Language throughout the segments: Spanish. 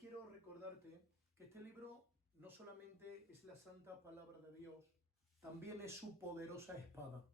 quiero recordarte que este libro no solamente es la santa palabra de Dios, también es su poderosa espada.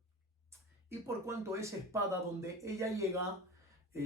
Y por cuanto es espada, donde ella llega,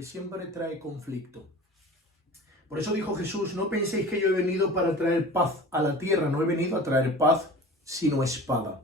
siempre trae conflicto. Por eso dijo Jesús: no penséis que yo he venido para traer paz a la tierra, no he venido a traer paz, sino espada.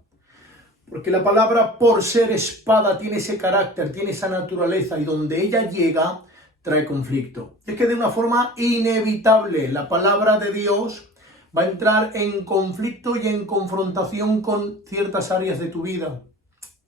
Porque la palabra, por ser espada, tiene ese carácter, tiene esa naturaleza, y donde ella llega, trae conflicto. Es que de una forma inevitable la palabra de Dios va a entrar en conflicto y en confrontación con ciertas áreas de tu vida.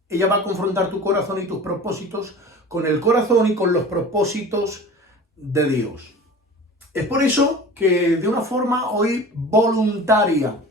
Ella va a confrontar tu corazón y tus propósitos con el corazón y con los propósitos de Dios. Es por eso que de una forma hoy voluntaria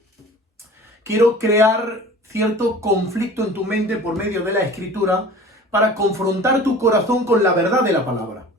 quiero crear cierto conflicto en tu mente por medio de la Escritura para confrontar tu corazón con la verdad de la palabra.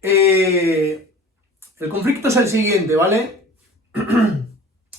El conflicto es el siguiente, ¿vale?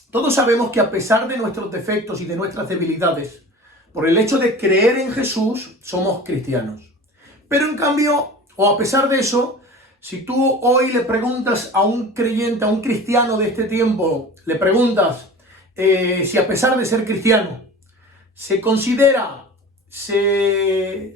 Todos sabemos que a pesar de nuestros defectos y de nuestras debilidades, por el hecho de creer en Jesús, somos cristianos. Pero en cambio, o a pesar de eso, si tú hoy le preguntas a un creyente, a un cristiano de este tiempo, le preguntas si a pesar de ser cristiano, se considera, se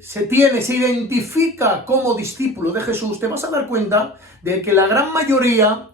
identifica como discípulo de Jesús, te vas a dar cuenta de que la gran mayoría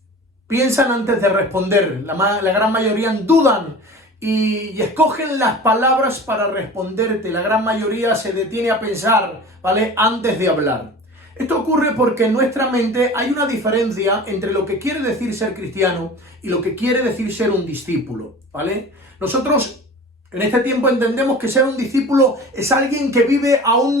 piensan antes de responder, la gran mayoría dudan y escogen las palabras para responderte. La gran mayoría se detiene a pensar, ¿vale?, antes de hablar. Esto ocurre porque en nuestra mente hay una diferencia entre lo que quiere decir ser cristiano y lo que quiere decir ser un discípulo, ¿vale? Nosotros en este tiempo entendemos que ser un discípulo es alguien que vive a un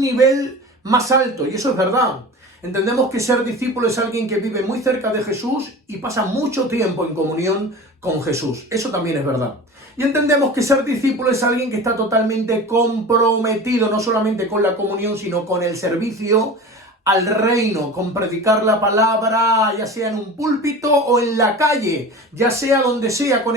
nivel más alto, y eso es verdad. Entendemos que ser discípulo es alguien que vive muy cerca de Jesús y pasa mucho tiempo en comunión con Jesús. Eso también es verdad. Y entendemos que ser discípulo es alguien que está totalmente comprometido, no solamente con la comunión, sino con el servicio al reino, con predicar la palabra, ya sea en un púlpito o en la calle, ya sea donde sea, con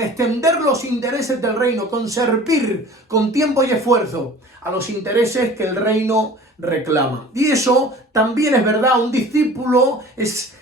extender los intereses del reino, con servir con tiempo y esfuerzo a los intereses que el reino reclama. Y eso también es verdad. Un discípulo es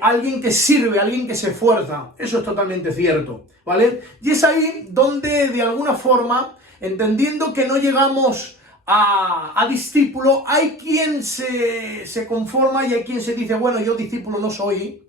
alguien que sirve, alguien que se esfuerza. Eso es totalmente cierto, ¿vale? Y es ahí donde, de alguna forma, entendiendo que no llegamos a discípulo, hay quien se conforma y hay quien se dice: bueno, yo discípulo no soy,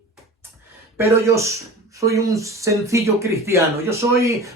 pero yo soy un sencillo cristiano.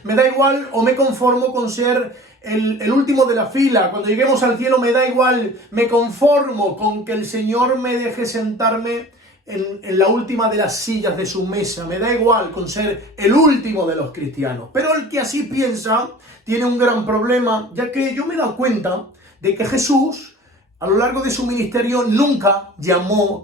Me da igual, o me conformo con ser el último de la fila. Cuando lleguemos al cielo me da igual, me conformo con que el Señor me deje sentarme en la última de las sillas de su mesa. Me da igual con ser el último de los cristianos. Pero el que así piensa tiene un gran problema, ya que yo me he dado cuenta de que Jesús, a lo largo de su ministerio, nunca llamó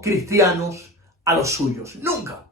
cristianos a los suyos. Nunca.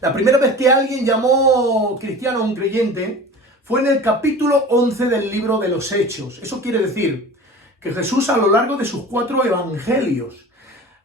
La primera vez que alguien llamó cristiano a un creyente fue en el capítulo 11 del libro de los Hechos. Eso quiere decir que Jesús, a lo largo de sus 4 evangelios,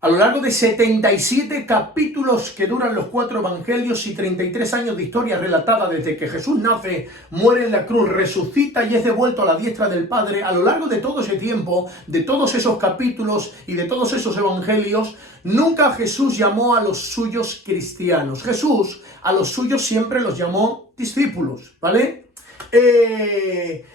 a lo largo de 77 capítulos que duran los 4 evangelios y 33 años de historia relatada desde que Jesús nace, muere en la cruz, resucita y es devuelto a la diestra del Padre, a lo largo de todo ese tiempo, de todos esos capítulos y de todos esos evangelios, nunca Jesús llamó a los suyos cristianos. Jesús a los suyos siempre los llamó discípulos, ¿vale?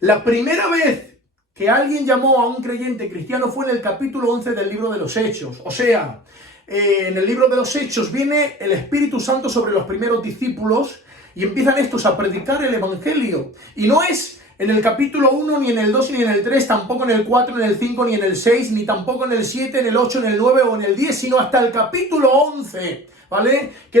La primera vez que alguien llamó a un creyente cristiano fue en el capítulo 11 del libro de los Hechos. O sea, en el libro de los Hechos viene el Espíritu Santo sobre los primeros discípulos y empiezan estos a predicar el Evangelio. Y no es en el capítulo 1, ni en el 2, ni en el 3, tampoco en el 4, ni en el 5, ni en el 6, ni tampoco en el 7, en el 8, en el 9 o en el 10, sino hasta el capítulo 11, ¿vale? Que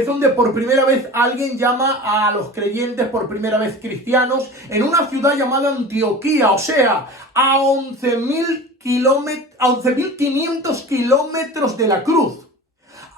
es donde por primera vez alguien llama a los creyentes, por primera vez cristianos, en una ciudad llamada Antioquía, o sea, a 11.500 kilómetros de la cruz,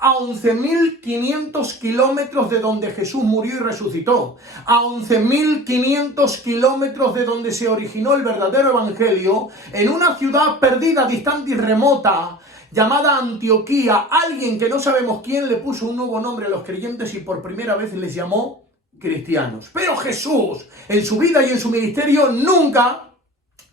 a 11.500 kilómetros de donde Jesús murió y resucitó, a 11.500 kilómetros de donde se originó el verdadero evangelio, en una ciudad perdida, distante y remota, llamada Antioquía. Alguien que no sabemos quién le puso un nuevo nombre a los creyentes y por primera vez les llamó cristianos. Pero Jesús, en su vida y en su ministerio, nunca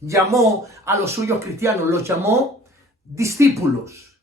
llamó a los suyos cristianos, los llamó discípulos.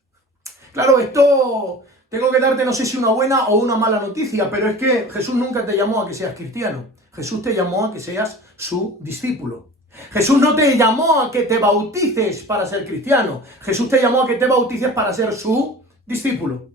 Claro, esto tengo que darte no sé si una buena o una mala noticia, pero es que Jesús nunca te llamó a que seas cristiano. Jesús te llamó a que seas su discípulo. Jesús no te llamó a que te bautices para ser cristiano. Jesús te llamó a que te bautices para ser su discípulo.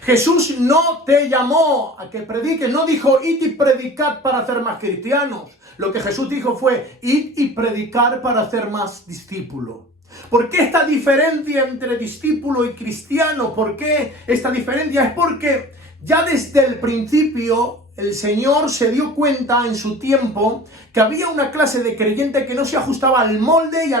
Jesús no te llamó a que prediques, no dijo id y predicad para hacer más cristianos. Lo que Jesús dijo fue id y predicar para hacer más discípulos. ¿Por qué esta diferencia entre discípulo y cristiano? ¿Por qué esta diferencia? Es porque ya desde el principio el Señor se dio cuenta en su tiempo que había una clase de creyente que no se ajustaba al molde y a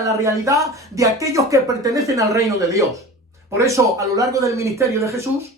la realidad de aquellos que pertenecen al reino de Dios. Por eso, a lo largo del ministerio de Jesús,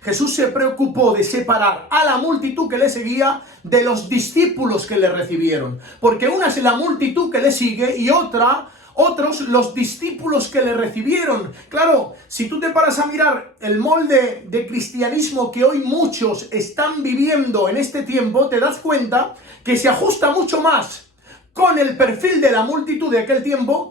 Jesús se preocupó de separar a la multitud que le seguía de los discípulos que le recibieron. Porque una es la multitud que le sigue y otros los discípulos que le recibieron. Claro, si tú te paras a mirar el molde de cristianismo que hoy muchos están viviendo en este tiempo, te das cuenta que se ajusta mucho más con el perfil de la multitud de aquel tiempo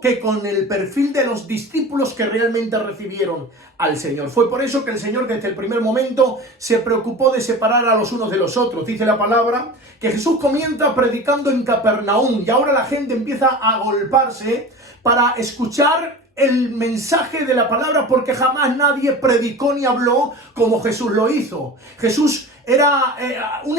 que con el perfil de los discípulos que realmente recibieron al Señor. Fue por eso que el Señor desde el primer momento se preocupó de separar a los unos de los otros. Dice la palabra que Jesús comienza predicando en Capernaum y ahora la gente empieza a agolparse para escuchar el mensaje de la palabra, porque jamás nadie predicó ni habló como Jesús lo hizo. Jesús era un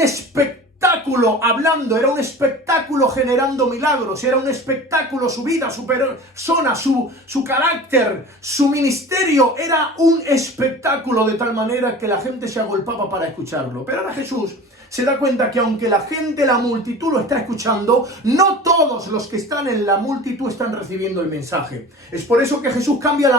espectáculo hablando, era un espectáculo generando milagros, era un espectáculo su vida, su persona, su carácter, su ministerio, era un espectáculo de tal manera que la gente se agolpaba para escucharlo. Pero ahora Jesús se da cuenta que aunque la gente, la multitud lo está escuchando, no todos los que están en la multitud están recibiendo el mensaje. Es por eso que Jesús cambia la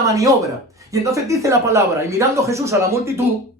maniobra. Y entonces dice la palabra, y mirando Jesús a la multitud,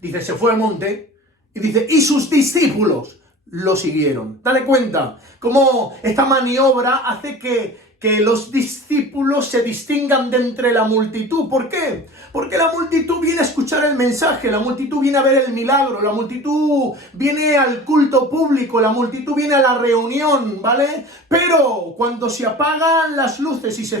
dice, se fue al monte, y dice, y sus discípulos lo siguieron. Dale cuenta cómo esta maniobra hace que los discípulos se distingan de entre la multitud. ¿Por qué? Porque la multitud viene a escuchar el mensaje, la multitud viene a ver el milagro, la multitud viene al culto público, la multitud viene a la reunión, ¿vale? Pero cuando se apagan las luces y se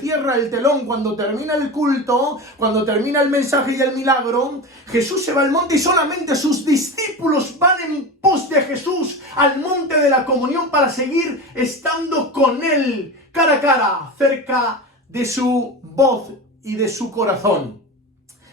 cierra el telón, cuando termina el culto, cuando termina el mensaje y el milagro, Jesús se va al monte y solamente sus discípulos van en pos de Jesús al monte de la comunión para seguir estando con él, cara a cara, cerca de su voz y de su corazón.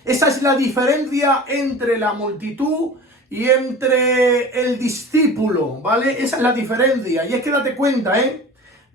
Esa es la diferencia entre la multitud y entre el discípulo, ¿vale? Esa es la diferencia. Y es que date cuenta,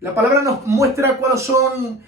la palabra nos muestra cuáles son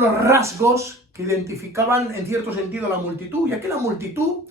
los rasgos que identificaban en cierto sentido la multitud. Y es que la multitud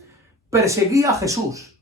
perseguía a Jesús.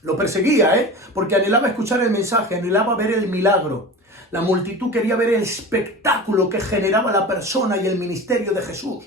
Lo perseguía, porque anhelaba escuchar el mensaje, anhelaba ver el milagro. La multitud quería ver el espectáculo que generaba la persona y el ministerio de Jesús,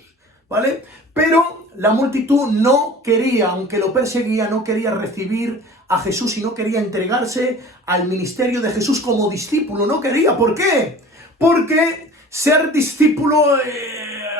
¿vale? Pero la multitud no quería, aunque lo perseguía, no quería recibir a Jesús y no quería entregarse al ministerio de Jesús como discípulo. No quería. ¿Por qué? Porque ser discípulo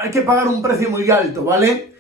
hay que pagar un precio muy alto, ¿vale?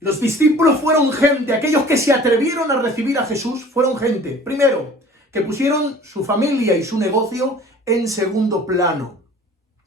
Los discípulos fueron gente, aquellos que se atrevieron a recibir a Jesús fueron gente, primero, que pusieron su familia y su negocio en segundo plano.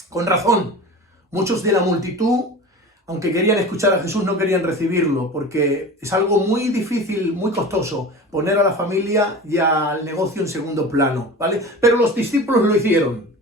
Con razón, muchos de la multitud, aunque querían escuchar a Jesús, no querían recibirlo, porque es algo muy difícil, muy costoso, poner a la familia y al negocio en segundo plano, ¿vale? Pero los discípulos lo hicieron.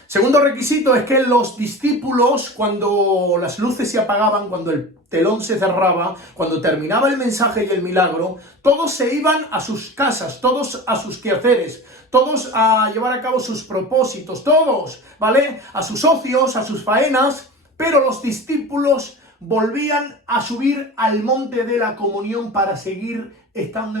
Segundo requisito es que los discípulos, cuando las luces se apagaban, cuando el telón se cerraba, cuando terminaba el mensaje y el milagro, todos se iban a sus casas, todos a sus quehaceres, todos a llevar a cabo sus propósitos, todos, ¿vale? A sus ocios, a sus faenas, pero los discípulos volvían a subir al monte de la comunión para seguir estando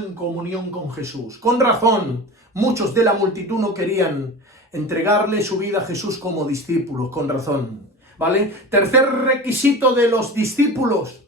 en comunión con Jesús. Con razón, muchos de la multitud no querían entregarle su vida a Jesús como discípulos, con razón, ¿vale? Tercer requisito de los discípulos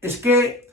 es que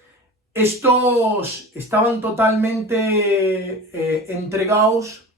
estos estaban totalmente entregados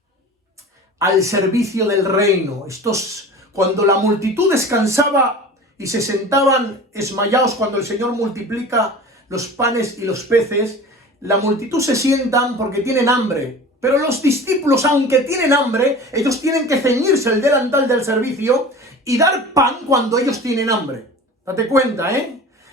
al servicio del reino. Estos, cuando la multitud descansaba y se sentaban esmayados cuando el Señor multiplica los panes y los peces, la multitud se sientan porque tienen hambre. Pero los discípulos, aunque tienen hambre, ellos tienen que ceñirse el delantal del servicio y dar pan cuando ellos tienen hambre. Date cuenta,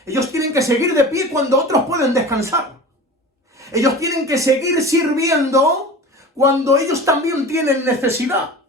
Ellos tienen que seguir de pie cuando otros pueden descansar. Ellos tienen que seguir sirviendo cuando ellos también tienen necesidad.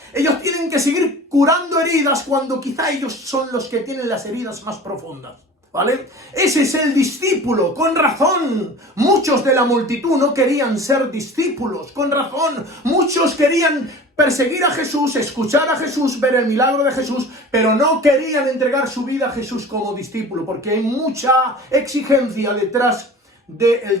Ellos tienen que seguir curando heridas cuando quizá ellos son los que tienen las heridas más profundas. ¿Vale? Ese es el discípulo, con razón. Muchos de la multitud no querían ser discípulos, con razón. Muchos querían perseguir a Jesús, escuchar a Jesús, ver el milagro de Jesús, pero no querían entregar su vida a Jesús como discípulo, porque hay mucha exigencia detrás del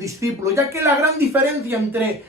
discípulo, ya que la gran diferencia entre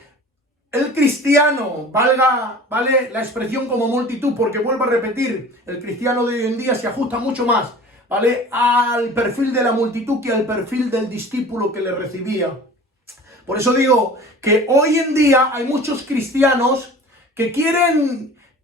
el cristiano, vale la expresión como multitud, porque vuelvo a repetir, el cristiano de hoy en día se ajusta mucho más, ¿vale?, al perfil de la multitud que al perfil del discípulo que le recibía. Por eso digo que hoy en día hay muchos cristianos que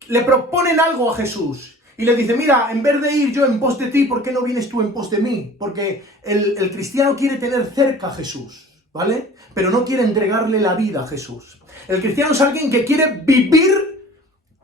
le proponen algo a Jesús y le dicen, mira, en vez de ir yo en pos de ti, ¿por qué no vienes tú en pos de mí? Porque el cristiano quiere tener cerca a Jesús, ¿vale? Pero no quiere entregarle la vida a Jesús. El cristiano es alguien que quiere vivir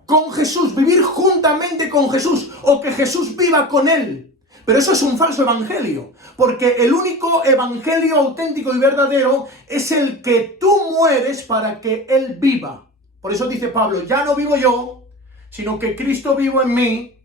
con Jesús, vivir juntamente con Jesús, o que Jesús viva con él. Pero eso es un falso evangelio, porque el único evangelio auténtico y verdadero es el que tú mueres para que Él viva. Por eso dice Pablo, ya no vivo yo, sino que Cristo vivo en mí,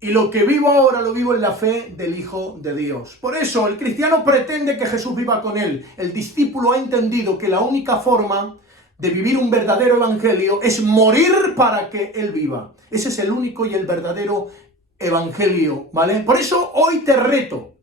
y lo que vivo ahora lo vivo en la fe del Hijo de Dios. Por eso el cristiano pretende que Jesús viva con él. El discípulo ha entendido que la única forma de vivir un verdadero evangelio es morir para que Él viva. Ese es el único y el verdadero evangelio, ¿vale? Por eso hoy te reto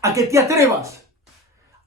a que te atrevas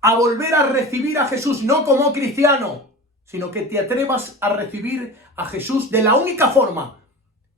a volver a recibir a Jesús, no como cristiano, sino que te atrevas a recibir a Jesús de la única forma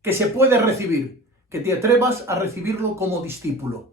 que se puede recibir, que te atrevas a recibirlo como discípulo,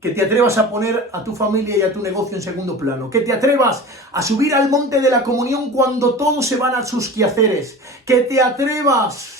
que te atrevas a poner a tu familia y a tu negocio en segundo plano, que te atrevas a subir al monte de la comunión cuando todos se van a sus quehaceres, que te atrevas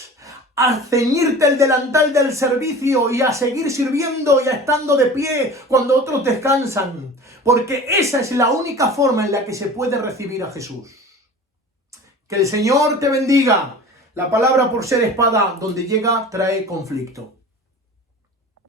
a ceñirte el delantal del servicio y a seguir sirviendo y a estando de pie cuando otros descansan, porque esa es la única forma en la que se puede recibir a Jesús. Que el Señor te bendiga. La palabra, por ser espada, donde llega trae conflicto.